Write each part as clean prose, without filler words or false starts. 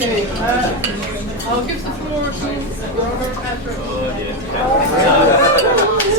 Okay, I'll give the floor to Robert Patrick. Oh, yeah.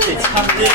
It's coming in.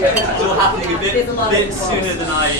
It's all happening a bit sooner than I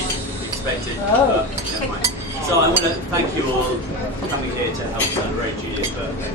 expected, but never mind. So I want to thank you all for coming here to help celebrate Julia's birthday.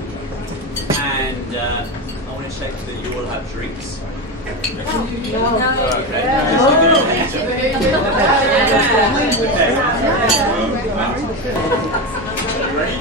And I want to check that you all have drinks. Okay. Ready?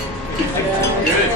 Good.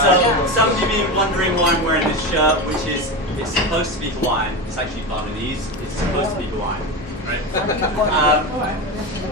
So some of you may be wondering why I'm wearing this shirt, which is, it's supposed to be Hawaiian. It's actually Balinese. It's supposed to be Hawaiian, right?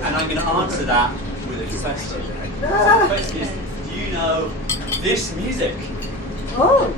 And I'm going to answer that with a question. So the question is, do you know this music? Oh!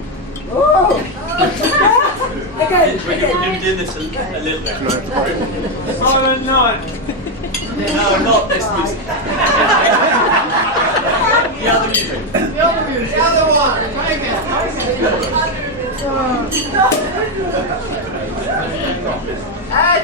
Okay. We're going to do this a little bit. Silent night. No, not this music. The other music. The other music. The other one. Try again.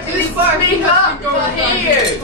Just speak up to hear you.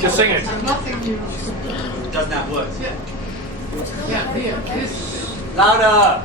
Just sing it. Nothing new. Doesn't have words. Yeah, here. This. Louder!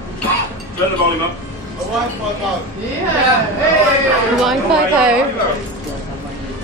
Turn the volume up. Yeah. Hey. Hawaii Five-0.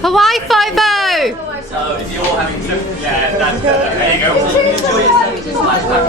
Hawaii Five-0. So if you're all having some, yeah, that's there you go. Enjoy your flashback.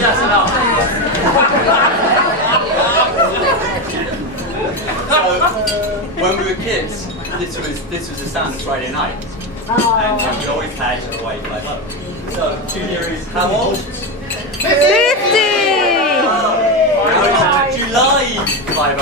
That's enough. So when we were kids, this was the sound of Friday night, and we always had Hawaii Five-0. So Julia is how old? 50. July 5-0.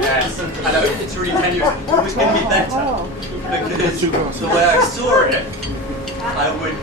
Yes, and I know it's really tenuous. It was going to be better because the way I saw it, I would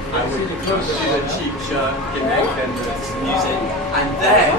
do the cheap shirt, gimmick, and the music, and then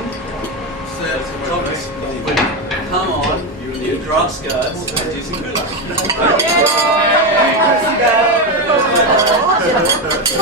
Thomas would come on in grass skirts and do some hula.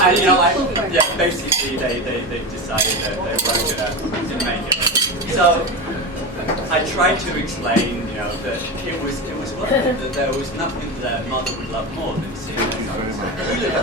And you know, basically they decided that they weren't gonna make it. So I tried to explain, you know, that it was worth it, that there was nothing that mother would love more than seeing their sons hula.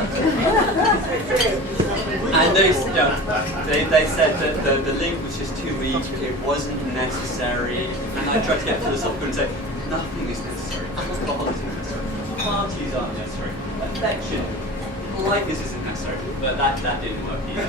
And they said that the link was just too weak, it wasn't necessary, and I tried to get philosophical and say, nothing is necessary, God isn't necessary, parties aren't necessary, affection, politeness isn't necessary, but that didn't work either.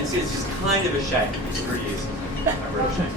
It's just kind of a shame, it really is a real shame.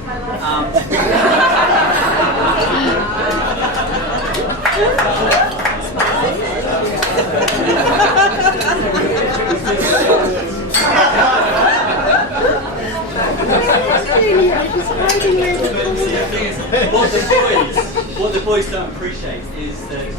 What the boys don't appreciate is that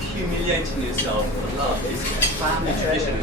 humiliating yourself for love is a family tradition.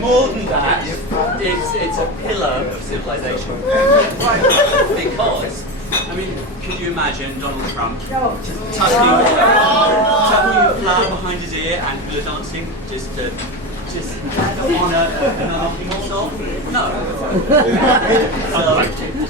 More than that, it's a pillar of civilization. Because, I mean, could you imagine Donald Trump tucking a flower behind his ear and hula dancing just honour another people's soul? No. So,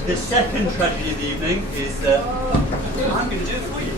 the second tragedy of the evening is that I'm going to do it for you.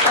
See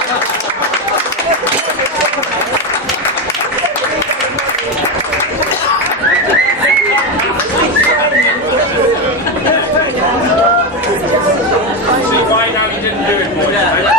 why now you didn't do it, boys. Yeah.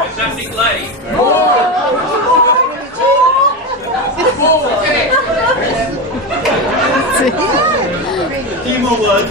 Fantastic lady. A few more words,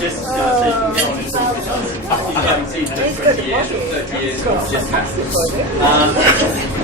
just so you can get on and talk to each other. If you haven't seen them for 20 years or 30 years, it's just massive.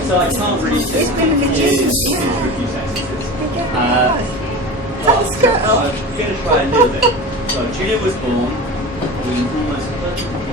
So I can't really say years for a few sentences. But I'm going to try a little bit. So Julia was born when almost 34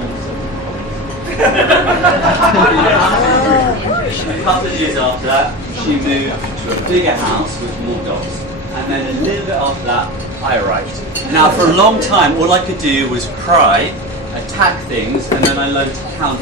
A couple of years after that, she moved to a bigger house with more dogs. And then a little bit after that, I arrived. Now, for a long time, all I could do was cry, attack things, and then I learned to count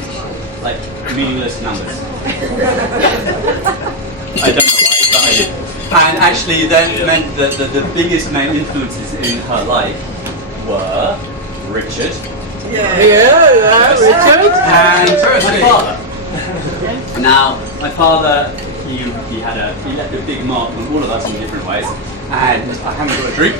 like meaningless numbers. I don't know why, but I did. And actually, then meant that the biggest main influences in her life were Richard. Richard. And my father. Now, my father, he left a big mark on all of us in different ways, and I haven't got a drink.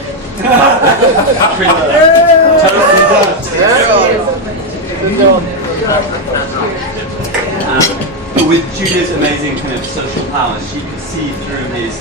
But with Julia's amazing kind of social powers, she could see through his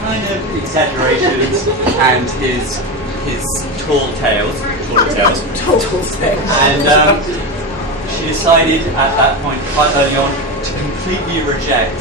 kind of exaggerations and his tall tales. And she decided at that point, quite early on, to completely reject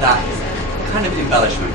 that kind of embellishment.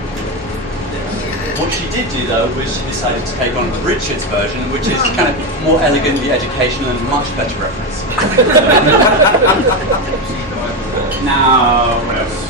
What she did do, though, was she decided to take on Richard's version, which is kind of more elegantly educational and much better reference. Now, what else?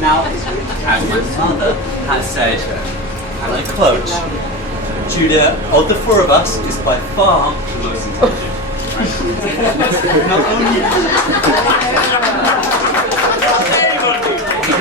Now, as my mother has said, and I quote, Julia, of the four of us, is by far the most intelligent. Not only she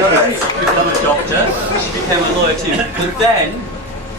became a doctor, she became a lawyer too, but then,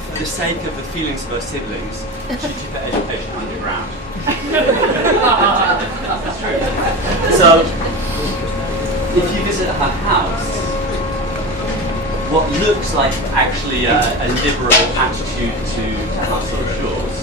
for the sake of the feelings of her siblings, she took her education underground. That's true. So, if you visit her house, what looks like actually a liberal attitude to household chores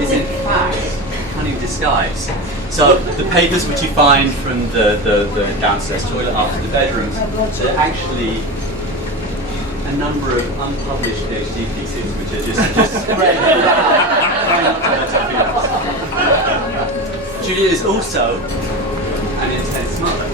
is in fact a cunning disguise. So the papers which you find from the downstairs toilet after the bedrooms are actually a number of unpublished PhD theses which are just spread trying not to hurt her feelings. Julia is also an intense mother.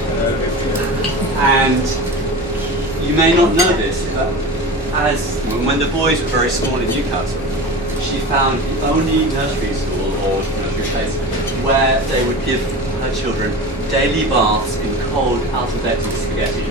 And you may not know this, but when the boys were very small in Newcastle, she found the only nursery school or nursery place where they would give her children daily baths in cold al dente spaghetti.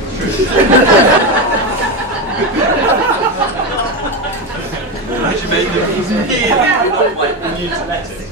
Which made them really not quite immune to lettuce.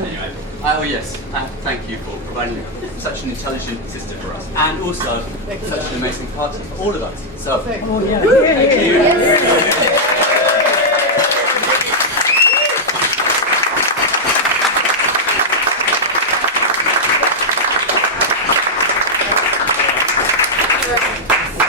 Anyway, oh yes, thank you for providing such an intelligent sister for us, and also such an amazing partner for all of us. So, thank you.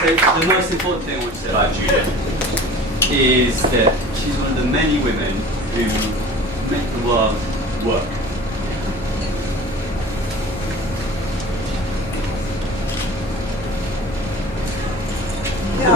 So the most important thing I want to say about Julia is that she's one of the many women who make the world work. So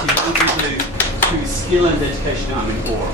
she's able to, through skill and dedication, I'm in awe.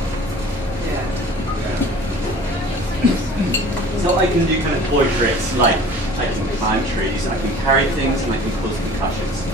So I can do kind of boy tricks like I can climb trees, I can carry things, and I can cause concussions.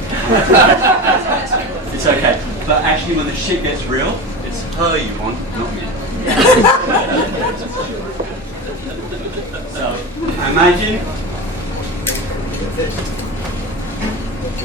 It's okay. But actually when the shit gets real, it's her you want, not me. So imagine Yeah,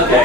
okay.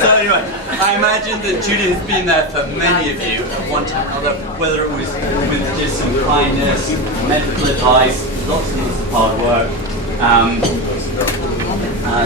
So anyway, I imagine that Judy has been there for many of you at one time or another, whether it was with just some kindness, medical advice, lots and lots of hard work,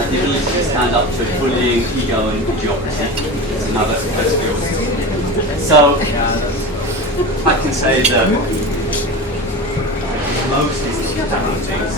the ability to stand up to bullying, ego and idiocracy, and other skills. So I can say that most of these different things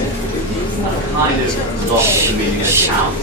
are kind of lost the meaning of count.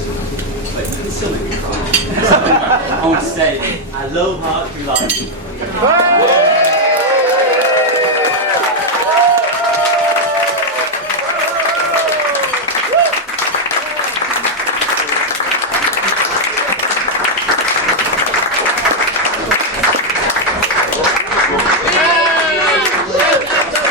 But it can still make me cry. I want to say, aloha kulai.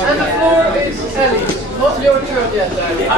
And the floor is Ellie's. Not your turn yet, Ellie.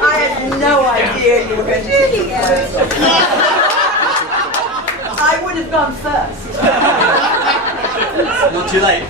I had no idea you were going to do that. I would have gone first. Not too late.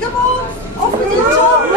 Come on, off with your top.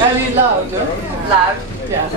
Ellie, louder. Loud. Yeah.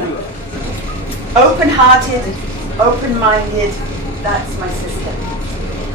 Open-hearted, open-minded, that's my sister.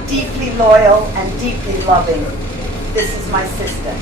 Deeply loyal and deeply loving, this is my sister.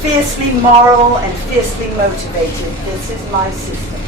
Fiercely moral and fiercely motivated, this is my sister.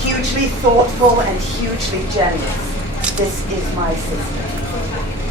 Hugely thoughtful and hugely generous, this is my sister.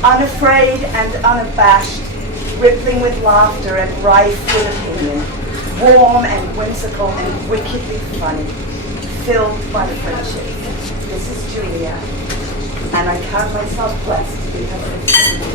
Unafraid and unabashed, rippling with laughter and rife with opinion, warm and whimsical and wickedly funny, filled by friendship. This is Julia, and I count myself blessed to be her sister.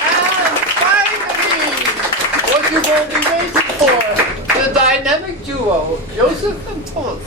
And finally, what you've all been waiting for, the dynamic duo, Joseph and Todd.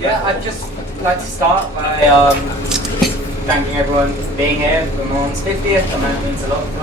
Yeah, I'd just like to start by thanking everyone for being here for Mom's 50th. I know it means a lot to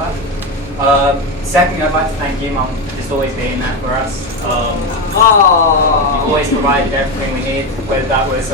us. Secondly, I'd like to thank you, Mom, for just always being there for us. You've always provided everything we need, whether that was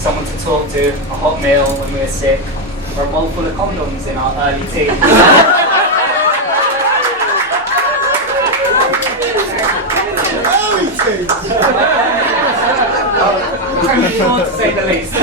someone to talk to, a hot meal when we were sick, or a bowl full of condoms in our early teens. To say the least.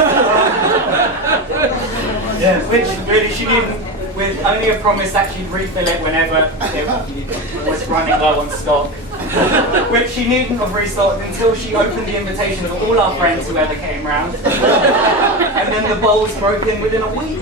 Yeah, which really she did with only a promise that she'd refill it whenever it was running low on stock. Which she needn't have restocked until she opened the invitation of all our friends who ever came round. And then the bowl was broken within a week.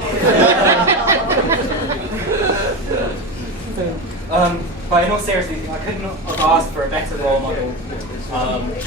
But in all seriousness, I could not have asked for a better role model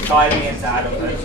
guiding me into adulthood.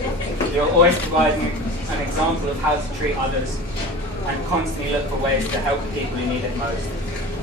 You'll always provide me an example of how to treat others and constantly look for ways to help the people who need it most.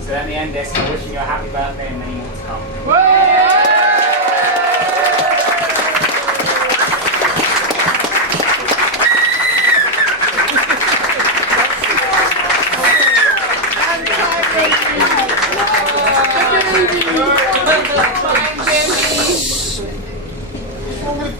So let me end this by wishing you a happy birthday and many more to come.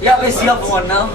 Yeah, it's the other one now.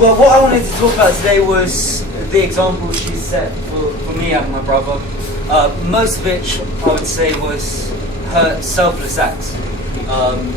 Well, what I wanted to talk about today was the example she set for me and my brother. Most of which I would say was her selfless acts.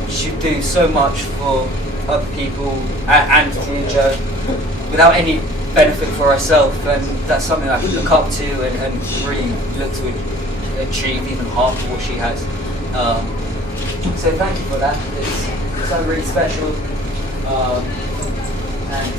She'd do so much for other people and Joe without any benefit for herself, and that's something I can look up to and really look to achieve even half of what she has. So thank you for that. It's something really special. And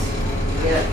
yeah.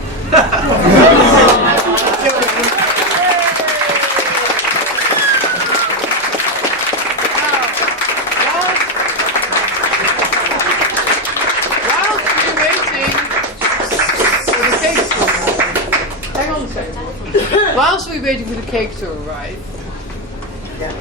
Whilst we're waiting for the cake to arrive,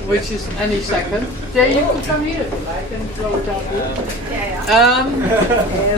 which is any second, Jay, you can come here if you like and throw it down here.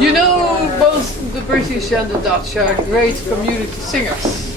You know, both the British and the Dutch are great community singers.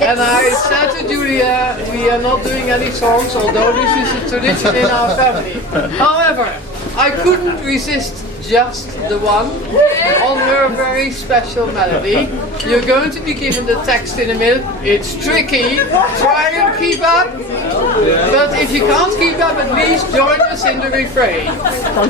And I said to Julia, we are not doing any songs, although this is a tradition in our family. However, I couldn't resist just the one on her very special melody. You're going to be given the text in a minute. It's tricky. Try and keep up. But if you can't keep up, at least join us in the refrain.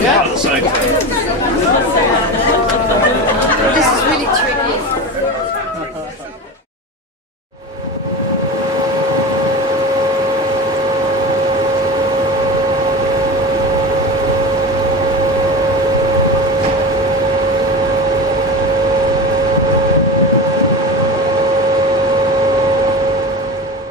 Yeah? This is really